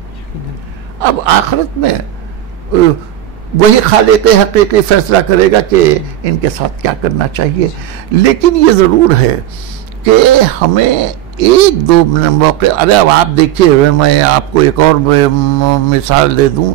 اب آخرت میں وہی خالق حقیقی فیصلہ کرے گا کہ ان کے ساتھ کیا کرنا چاہیے. لیکن یہ ضرور ہے کہ ہمیں ایک دو موقع, ارے اب آپ دیکھیے میں آپ کو ایک اور مثال دے دوں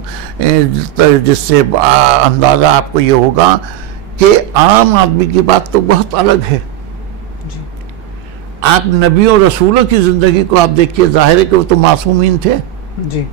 جس سے اندازہ آپ کو یہ ہوگا کہ عام آدمی کی بات تو بہت الگ ہے. آپ نبیوں اور رسولوں کی زندگی کو آپ دیکھیے, ظاہر ہے کہ وہ تو معصومین تھے جی,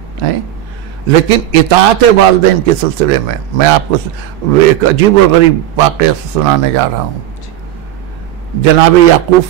لیکن اطاعت والدین کے سلسلے میں میں آپ کو ایک عجیب و غریب واقعہ سنانے جا رہا ہوں. جناب یعقوب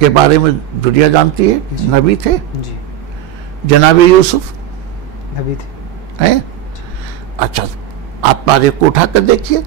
کے بارے میں دنیا جانتی ہے, نبی تھے. جناب یوسف نبی تھے. اچھا, آپ تاریخ کو اٹھا کر دیکھیے.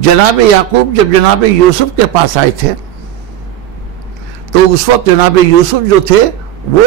جناب یعقوب جب جناب یوسف کے پاس آئے تھے تو اس وقت جناب یوسف جو تھے وہ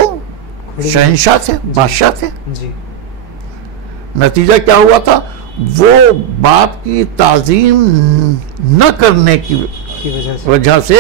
شہنشاہ تھے, بادشاہ تھے. نتیجہ کیا ہوا تھا, وہ باپ کی تعظیم نہ کرنے کی وجہ سے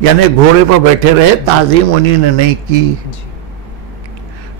یعنی گھوڑے پر بیٹھے رہے, تعظیم انہیں نے نہیں کی.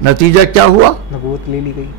نتیجہ کیا ہوا, نبوت لے لی گئی.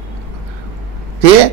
کہ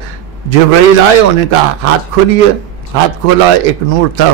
جبرائیل آئے, انہیں کہا ہاتھ کھولیے. ہاتھ کھولا, ایک نور تھا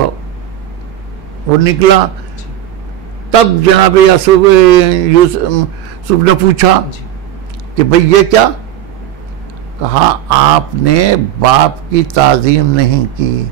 وہ نکلا. تب جناب یوسف نے پوچھا کہ بھئی یہ کیا؟ کہا آپ نے باپ کی تعظیم نہیں کی,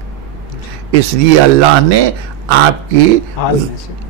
اس لیے اللہ نے آپ کی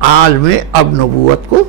آل میں اب نبوت کو.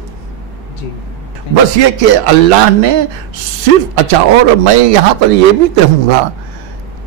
بس یہ کہ اللہ نے صرف. اچھا, اور میں یہاں پر یہ بھی کہوں گا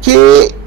کہ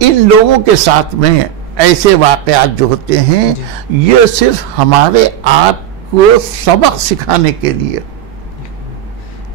ان لوگوں کے ساتھ میں ایسے واقعات جو ہوتے ہیں یہ صرف ہمارے آپ کو سبق سکھانے کے لیے.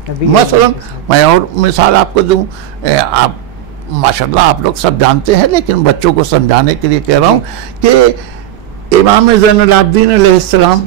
مثلا میں اور مثال آپ کو دوں, آپ ماشاءاللہ آپ لوگ سب جانتے ہیں لیکن بچوں کو سمجھانے کے لیے کہہ رہا ہوں کہ امام زین العابدین علیہ السلام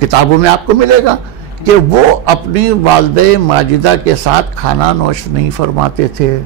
کتابوں میں آپ کو ملے گا کہ وہ اپنی والدہ ماجدہ کے ساتھ کھانا نوش نہیں فرماتے تھے.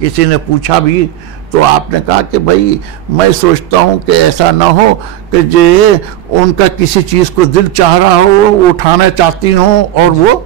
کسی نے پوچھا بھی تو آپ نے کہا کہ بھائی میں سوچتا ہوں کہ ایسا نہ ہو کہ جو ان کا کسی چیز کو دل چاہ رہا ہو, وہ اٹھانا چاہتی ہوں, اور وہ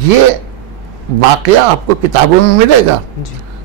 یہ واقعہ آپ کو کتابوں میں ملے گا.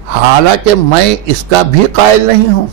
حالانکہ میں اس کا بھی قائل نہیں ہوں,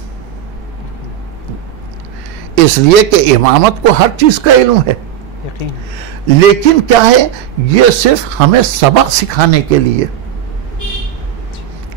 اس لیے کہ امامت کو ہر چیز کا علم ہے, لیکن کیا ہے یہ صرف ہمیں سبق سکھانے کے لیے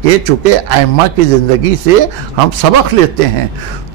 کہ چونکہ ائمہ کی زندگی سے ہم سبق لیتے ہیں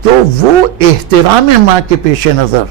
تو وہ احترام ماں کے پیش نظر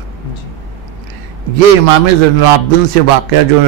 یہ امام زین العابدین سے واقعہ جو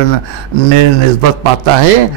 نسبت پاتا ہے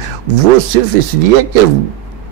وہ صرف اس لیے کہ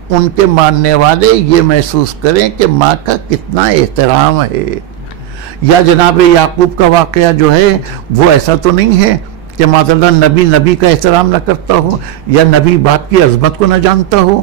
ان کے ماننے والے یہ محسوس کریں کہ ماں کا کتنا احترام ہے. یا جناب یعقوب کا واقعہ جو ہے وہ ایسا تو نہیں ہے کہ معذ اللہ نبی کا احترام نہ کرتا ہو یا نبی باپ کی عظمت کو نہ جانتا ہو,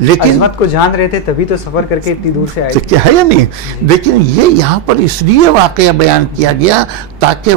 لیکن عظمت کو جان رہے تھے تبھی تو سفر کر کے اتنی دور سے آئے. کیا ہے یا نہیں, لیکن یہ یہاں پر اس لیے واقعہ بیان کیا گیا تاکہ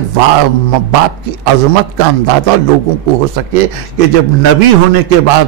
باپ کی عظمت کا اندازہ لوگوں کو ہو سکے کہ جب نبی ہونے کے بعد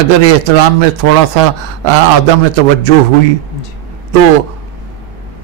اگر احترام میں تھوڑا سا عدم توجہ ہوئی تو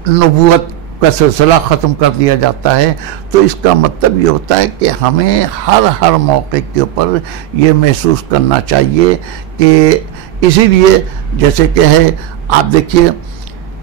نبوت کا سلسلہ ختم کر دیا جاتا ہے. تو اس کا مطلب یہ ہوتا ہے کہ ہمیں ہر موقع کے اوپر یہ محسوس کرنا چاہیے کہ اسی لیے جیسے کہ ہے آپ دیکھیے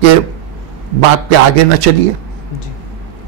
کہ باپ کے آگے نہ چلیے,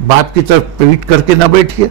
باپ کی طرف پیٹ کر کے نہ بیٹھیے.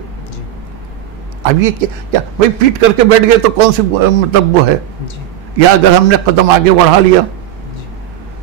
اب یہ کیا بھائی پیٹ کر کے بیٹھ گئے تو کون سی مطلب وہ ہے, یا اگر ہم نے قدم آگے بڑھا لیا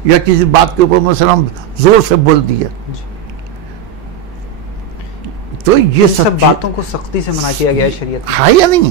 یا کسی بات کے اوپر مثلا زور سے بول دیا تو یہ سب باتوں کو سختی سے منع کیا گیا ہے شریعت میں. ہے یا نہیں,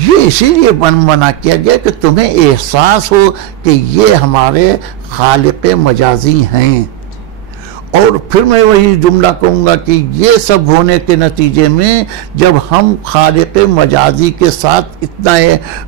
یہ اسی لیے منع کیا گیا کہ تمہیں احساس ہو کہ یہ ہمارے خالق مجازی ہیں. اور پھر میں وہی جملہ کہوں گا کہ یہ سب ہونے کے نتیجے میں جب ہم خالق مجازی کے ساتھ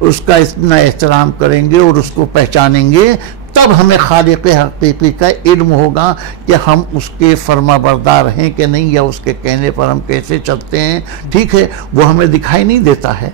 اس کا اتنا احترام کریں گے اور اس کو پہچانیں گے تب ہمیں خالق حقیقی کا علم ہوگا کہ ہم اس کے فرما بردار ہیں کہ نہیں, یا اس کے کہنے پر ہم کیسے چلتے ہیں. ٹھیک ہے, وہ ہمیں دکھائی نہیں دیتا ہے,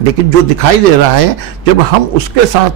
لیکن جو دکھائی دے رہا ہے جب ہم اس کے ساتھ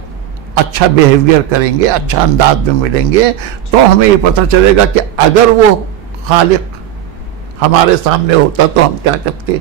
اچھا بیہیویئر کریں گے, اچھا انداز میں ملیں گے تو ہمیں یہ پتہ چلے گا کہ اگر وہ خالق ہمارے سامنے ہوتا تو ہم کیا کرتے.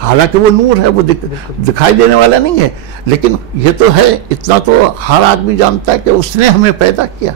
حالانکہ وہ نور ہے, وہ دکھائی دینے والا نہیں ہے, لیکن یہ تو ہے, اتنا تو ہر آدمی جانتا ہے کہ اس نے ہمیں پیدا کیا.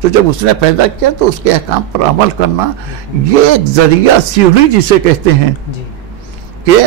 تو جب اس نے پیدا کیا تو اس کے احکام پر عمل کرنا یہ ایک ذریعہ سیڑھی جسے کہتے ہیں کہ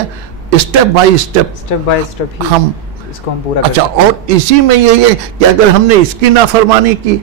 اسٹیپ بائی اسٹیپ ہم اس کو ہم پورا. اچھا, اور اسی میں یہ ہے کہ اگر ہم نے اس کی نافرمانی کی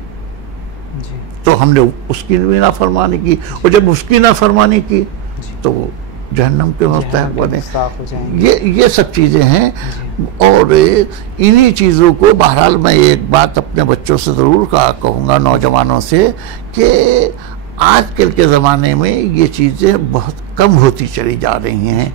تو ہم نے اس کی بھی نافرمانی کی, اور جب اس کی نافرمانی کی تو جہنم کے مستحق بنے. یہ سب چیزیں ہیں, اور انہی چیزوں کو بہرحال میں ایک بات اپنے بچوں سے ضرور کہوں گا, نوجوانوں سے, کہ آج کل کے زمانے میں یہ چیزیں بہت کم ہوتی چلی جا رہی ہیں.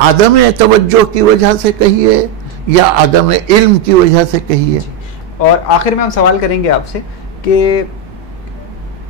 عدم توجہ کی وجہ سے کہیے یا عدم علم کی وجہ سے کہیے. اور آخر میں ہم سوال کریں گے آپ سے کہ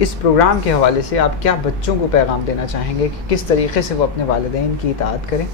اس پروگرام کے حوالے سے آپ کیا بچوں کو پیغام دینا چاہیں گے کہ کس طریقے سے وہ اپنے والدین کی اطاعت کریں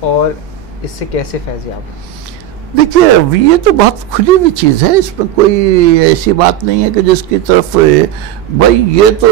اور اس سے کیسے فیض یاب ہوں؟ دیکھیے, یہ تو بہت کھلی ہوئی چیز ہے, اس میں کوئی ایسی بات نہیں ہے کہ جس کی طرف بھائی یہ تو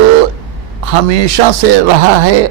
ہمیشہ سے رہا ہے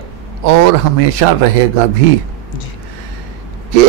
اور ہمیشہ رہے گا بھی کہ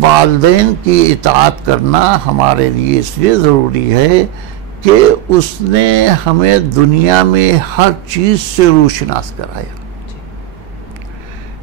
والدین کی اطاعت کرنا ہمارے لیے اس لیے ضروری ہے کہ اس نے ہمیں دنیا میں ہر چیز سے روشناس کرایا,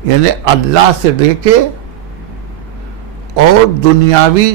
یعنی اللہ سے لے کے اور دنیاوی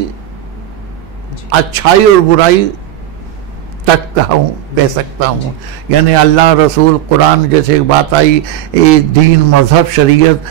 اچھائی اور برائی تک کہہ سکتا ہوں. یعنی اللہ, رسول, قرآن جیسے ایک بات آئی, دین, مذہب, شریعت,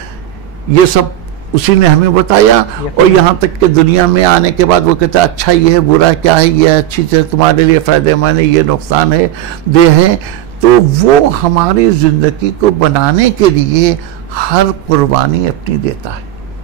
یہ سب اسی نے ہمیں بتایا. اور یہاں تک کہ دنیا میں آنے کے بعد وہ کہتا ہے اچھا یہ ہے, برا کیا ہے, یہ اچھی چیز تمہارے لیے فائدہ مند ہے, یہ نقصان ہے دہ ہے. تو وہ ہماری زندگی کو بنانے کے لیے ہر قربانی اپنی دیتا ہے.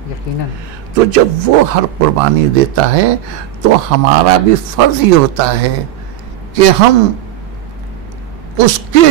یقیناً. تو جب وہ ہر قربانی دیتا ہے تو ہمارا بھی فرض یہ ہوتا ہے کہ ہم اس کے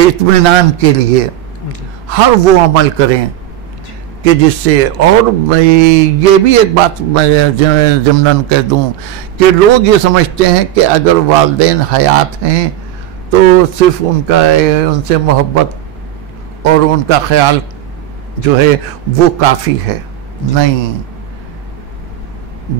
اطمینان کے لیے ہر وہ عمل کریں کہ جس سے, اور یہ بھی ایک بات ضمناً کہہ دوں کہ لوگ یہ سمجھتے ہیں کہ اگر والدین حیات ہیں تو صرف ان سے محبت اور ان کا خیال جو ہے وہ کافی ہے. نہیں,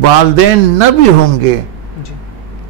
والدین نہ بھی ہوں گے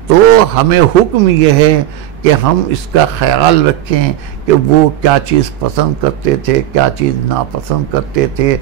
تو ہمیں حکم یہ ہے کہ ہم اس کا خیال رکھیں کہ وہ کیا چیز پسند کرتے تھے, کیا چیز ناپسند کرتے تھے.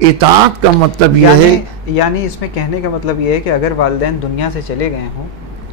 اطاعت کا مطلب یہ ہے, یعنی اس میں کہنے کا مطلب یہ ہے کہ اگر والدین دنیا سے چلے گئے ہوں,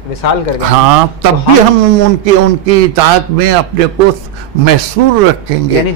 وصال کر گئے, ہاں, تب بھی ہم ان کی اطاعت میں اپنے کو محصور رکھیں گے. یعنی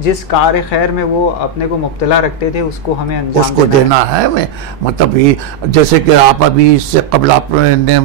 جس کار خیر میں وہ اپنے کو مبتلا رکھتے تھے اس کو ہمیں انجام اس کو دینا ہے. مطلب جیسے کہ آپ ابھی اس سے قبل آپ نے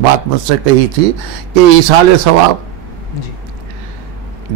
بات مجھ سے کہی تھی کہ ایصال ثواب,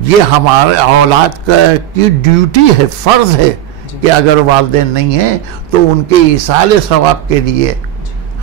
یہ ہمارے اولاد کی ڈیوٹی ہے, فرض ہے کہ اگر والدین نہیں ہیں تو ان کے ایصال ثواب کے لیے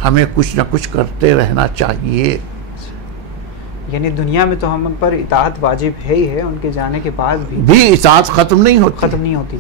ہمیں کچھ نہ کچھ کرتے رہنا چاہیے. یعنی دنیا میں تو ہم پر اطاعت واجب ہے ہی ہے، ان کے جانے کے بعد بھی اطاعت ختم نہیں ہوتی،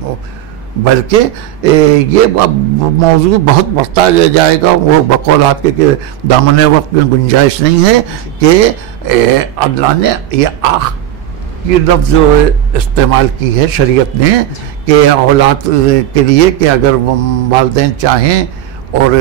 بلکہ یہ موضوع بہت بڑھتا جائے گا. وہ بقول آپ کے کہ دامن وقت میں گنجائش نہیں ہے کہ اللہ نے یہ آخ کی لفظ جو استعمال کی ہے شریعت نے کہ اولاد کے لیے کہ اگر والدین چاہیں اور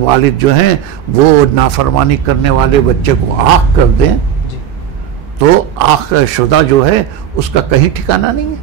والد جو ہیں وہ نافرمانی کرنے والے بچے کو آخ کر دیں تو آخ شدہ جو ہے اس کا کہیں ٹھکانہ نہیں ہے.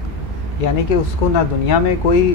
یعنی کہ اس کو نہ دنیا میں کوئی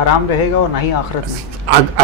آرام رہے گا اور نہ ہی آخرت میں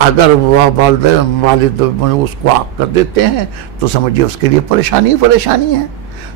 اگر وہ والد اس کو آخ کر دیتے ہیں تو سمجھیے اس کے لیے پریشانی ہے.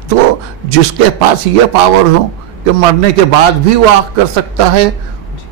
تو جس کے پاس یہ پاور ہو کہ مرنے کے بعد بھی وہ آخ کر سکتا ہے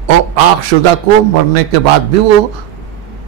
اور آخ شدہ کو مرنے کے بعد بھی وہ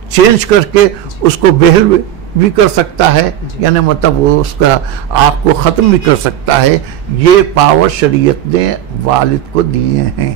چینج کر کے اس کو بحل بھی کر سکتا ہے، یعنی مطلب وہ اس کا آخ کو ختم بھی کر سکتا ہے. یہ پاور شریعت نے والد کو دیے ہیں.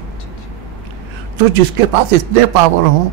تو جس کے پاس اتنے پاور ہوں،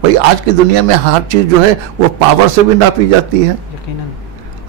بھئی آج کی دنیا میں ہر چیز جو ہے وہ پاور سے بھی ناپی جاتی ہے.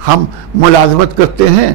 ہم ملازمت کرتے ہیں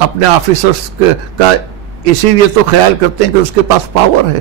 اپنے آفیسرز کا اسی لیے تو خیال کرتے ہیں کہ اس کے پاس پاور ہے،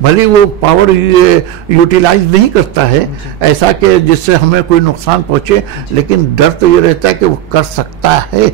بھلی وہ پاور یوٹیلائز نہیں کرتا ہے ایسا کہ جس سے ہمیں کوئی نقصان پہنچے، لیکن ڈر تو یہ رہتا ہے کہ وہ کر سکتا ہے.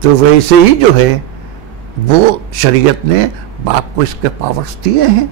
تو ویسے ہی جو ہے وہ شریعت نے باپ کو اس کے پاورز دیے ہیں.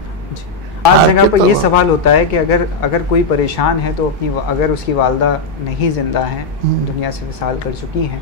آج جگہ پر یہ سوال ہوتا ہے کہ اگر کوئی پریشان ہے تو اگر اس کی والدہ نہیں زندہ ہیں، دنیا سے وصال کر چکی ہیں،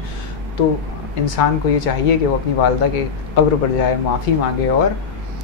تو انسان کو یہ چاہیے کہ وہ اپنی والدہ کے قبر پر جائے، معافی مانگے اور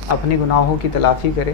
اپنے گناہوں کی تلافی کرے.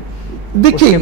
دیکھیے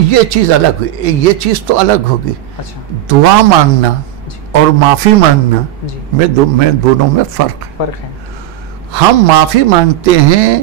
یہ چیز الگ ہوئی، یہ چیز تو الگ ہوگی. دعا مانگنا اور معافی مانگنا میں دونوں میں فرق ہے. ہم معافی مانگتے ہیں،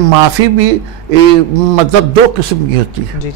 معافی بھی مطلب دو قسم کی ہوتی ہے.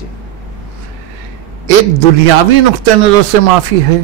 ایک دنیاوی نقطہ نظر سے معافی ہے،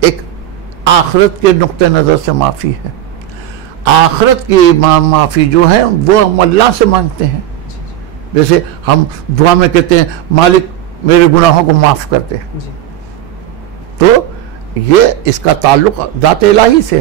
ایک آخرت کے نقطہ نظر سے معافی ہے. آخرت کی معافی جو ہے وہ ہم اللہ سے مانگتے ہیں. جیسے ہم دعا میں کہتے ہیں مالک میرے گناہوں کو معاف کر دے، تو یہ اس کا تعلق ذات الہی سے.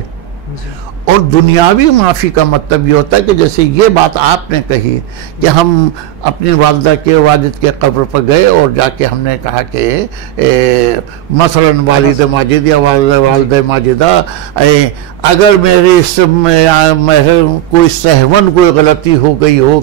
اور دنیاوی معافی کا مطلب یہ ہوتا ہے کہ جیسے یہ بات آپ نے کہی کہ ہم اپنی والدہ کے والد کے قبر پر گئے اور جا کے ہم نے کہا کہ مثلا والد ماجد یا والد ماجدہ اگر میرے اس کوئی سہون کوئی غلطی ہو گئی ہو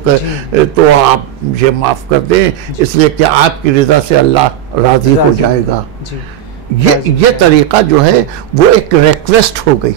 تو آپ مجھے معاف کر دیں، اس لیے کہ آپ کی رضا سے اللہ راضی ہو جائے گا. یہ طریقہ جو ہے وہ ایک ریکویسٹ ہو گئی.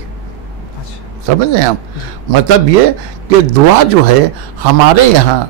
سمجھ رہے ہیں آپ؟ مطلب یہ کہ دعا جو ہے ہمارے یہاں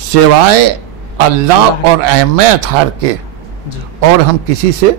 سوائے اللہ اور ائمہ اطہار کے اور ہم کسی سے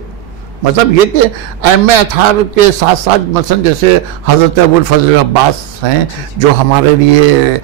مطلب یہ کہ ائمہ اطہار کے ساتھ ساتھ مثلا جیسے حضرت ابو الفضل عباس ہیں جو ہمارے لیے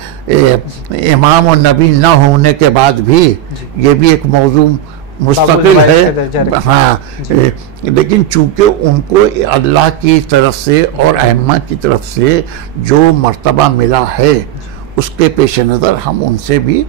امام اور نبی نہ ہونے کے بعد بھی یہ بھی ایک موضوع مستقل ہے. ہاں، لیکن چونکہ ان کو اللہ کی طرف سے اور ائمہ کی طرف سے جو مرتبہ ملا ہے اس کے پیش نظر ہم ان سے بھی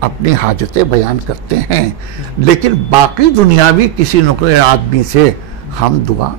اپنی حاجتیں بیان کرتے ہیں. لیکن باقی دنیاوی کسی نقل آدمی سے ہم دعا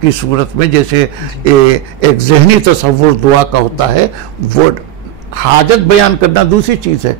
کی صورت میں جیسے ایک ذہنی تصور دعا کا ہوتا ہے، وہ حاجت بیان کرنا دوسری چیز ہے.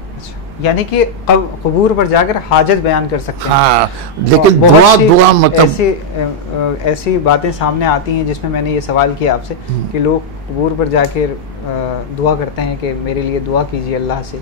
یعنی کہ قبور پر جا کر حاجت بیان کر سکتے ہیں. ہاں، لیکن دعا مطلب ایسی باتیں سامنے آتی ہیں جس میں میں نے یہ سوال کیا آپ سے کہ لوگ قبور پر جا کر دعا کرتے ہیں کہ میرے لیے دعا کیجیے اللہ سے،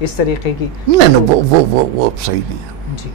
اس طریقے کی. نہیں وہ صحیح نہیں ہے. جی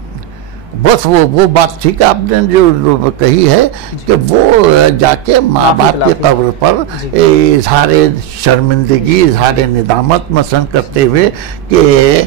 بس وہ بات ٹھیک ہے آپ نے جو کہی ہے کہ وہ جا کے ماں باپ کے قبر پر اظہار شرمندگی اظہار ندامت مثلا کرتے ہوئے کہ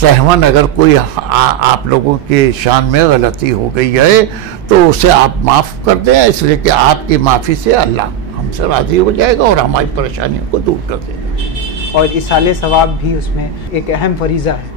سہون اگر کوئی آپ لوگوں کی شان میں غلطی ہو گئی ہے تو اسے آپ معاف کر دیں، اس لیے کہ آپ کی معافی سے اللہ ہم سے راضی ہو جائے گا اور ہماری پریشانیوں کو دور کر دے گا. اور اصالِ ثواب بھی اس میں ایک اہم فریضہ ہے.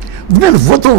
وہ تو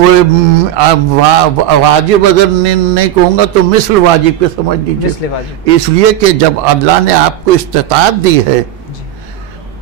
واجب اگر نہیں کہوں گا تو مثل واجب کے سمجھ لیجیے، اس لیے کہ جب اللہ نے آپ کو استطاعت دی ہے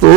تو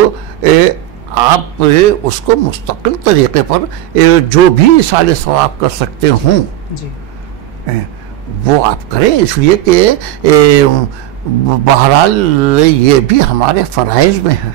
آپ اس کو مستقل طریقے پر جو بھی ایصال ثواب کر سکتے ہوں جی وہ آپ کریں، اس لیے کہ بہرحال یہ بھی ہمارے فرائض میں ہے۔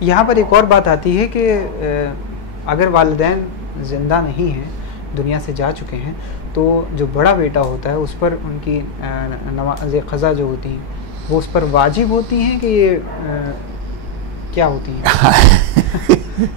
یہاں پر ایک اور بات آتی ہے کہ اگر والدین زندہ نہیں ہیں، دنیا سے جا چکے ہیں، تو جو بڑا بیٹا ہوتا ہے اس پر ان کی نماز قضا جو ہوتی ہیں وہ اس پر واجب ہوتی ہیں کہ یہ کیا ہوتی ہیں؟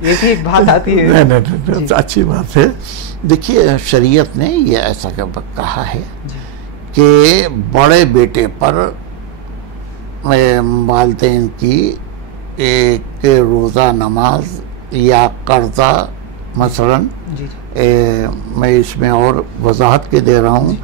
یہ بھی ایک بات آتی ہے۔ نہیں، اچھی بات ہے۔ دیکھیے شریعت نے یہ ایسا کہا ہے کہ بڑے بیٹے پر والدین کی ایک روزہ نماز یا قرضہ مثلا، میں اس میں اور وضاحت کے دے رہا ہوں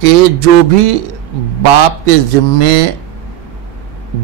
کہ جو بھی باپ کے ذمے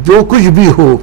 جو کچھ بھی ہو،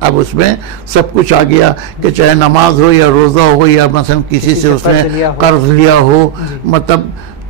اب اس میں سب کچھ آ گیا کہ چاہے نماز ہو یا روزہ ہو یا مثلا کسی سے اس نے قرض لیا ہو، مطلب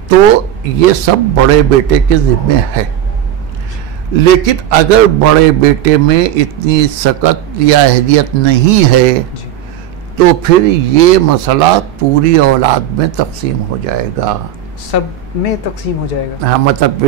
تو یہ سب بڑے بیٹے کے ذمے ہے۔ لیکن اگر بڑے بیٹے میں اتنی سکت یا اہلیت نہیں ہے تو پھر یہ مسئلہ پوری اولاد میں تقسیم ہو جائے گا، سب میں تقسیم ہو جائے گا۔ ہاں، مطلب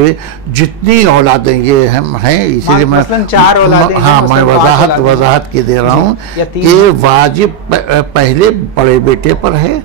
جتنی اولادیں یہ ہیں، اسی لیے میں مثلاً 4 اولادیں، ہاں میں وضاحت کے دے رہا ہوں کہ واجب پہلے بڑے بیٹے پر ہے،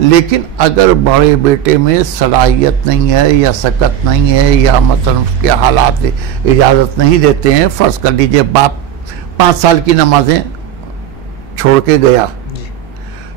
لیکن اگر بڑے بیٹے میں صلاحیت نہیں ہے یا سکت نہیں ہے یا مثلا اس کے حالات اجازت نہیں دیتے ہیں، فرض کر لیجئے باپ 5 سال کی نمازیں چھوڑ کے گیا،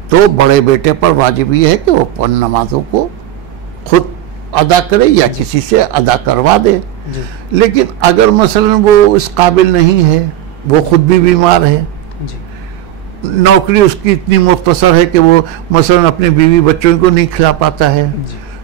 تو بڑے بیٹے پر واجب یہ ہے کہ وہ نمازوں کو خود ادا کرے یا کسی سے ادا کروا دے۔ لیکن اگر مثلا وہ اس قابل نہیں ہے، وہ خود بھی بیمار ہے، نوکری اس کی اتنی مختصر ہے کہ وہ مثلا اپنے بیوی بچوں کو نہیں کھلا پاتا ہے،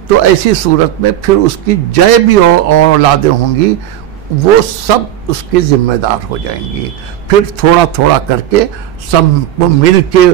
تو ایسی صورت میں پھر اس کی جائے بھی اولادیں ہوں گی، وہ سب اس کے ذمہ دار ہو جائیں گی۔ پھر تھوڑا تھوڑا کر کے سب مل کے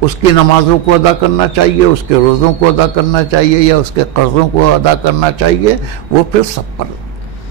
اس کی نمازوں کو ادا کرنا چاہیے، اس کے روزوں کو ادا کرنا چاہیے یا اس کے قرضوں کو ادا کرنا چاہیے، وہ پھر سب پر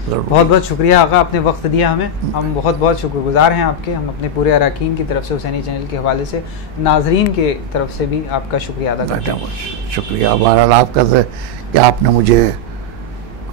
ضرور۔ بہت بہت شکریہ آقا، آپ نے وقت دیا ہمیں، ہم بہت بہت شکر گزار ہیں آپ کے۔ ہم اپنے پورے اراکین کی طرف سے، حسینی چینل کے حوالے سے، ناظرین کے طرف سے بھی آپ کا شکریہ ادا کرتے ہیں۔ شکریہ بہرحال آپ کا کہ آپ نے مجھے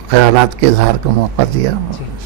خیالات کے اظہار کا موقع دیا،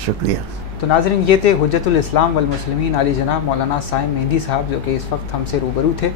شکریہ۔ تو ناظرین، یہ تھے حجت الاسلام والمسلمین علی جناب مولانا صائم مہدی صاحب، جو کہ اس وقت ہم سے روبرو تھے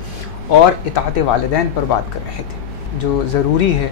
اور اطاعت والدین پر بات کر رہے تھے، جو ضروری ہے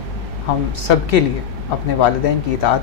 ہم سب کے لیے اپنے والدین کی اطاعت،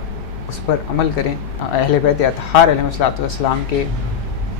اس پر عمل کریں۔ اہل بیت اطہار علیہ الصلوۃ والسلام کے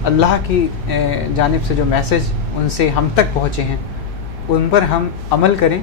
اللہ کی جانب سے جو میسج ان سے ہم تک پہنچے ہیں ان پر ہم عمل کریں۔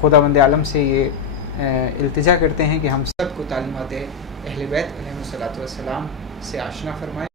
خداوند عالم سے یہ التجا کرتے ہیں کہ ہم سب کو تعلیمات اہل بیت علیہ الصلوۃ والسلام سے آشنا فرمائیں۔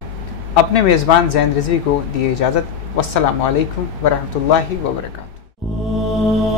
اپنے میزبان زین رضوی کو دیے اجازت۔ والسلام علیکم ورحمۃ اللہ وبرکاتہ۔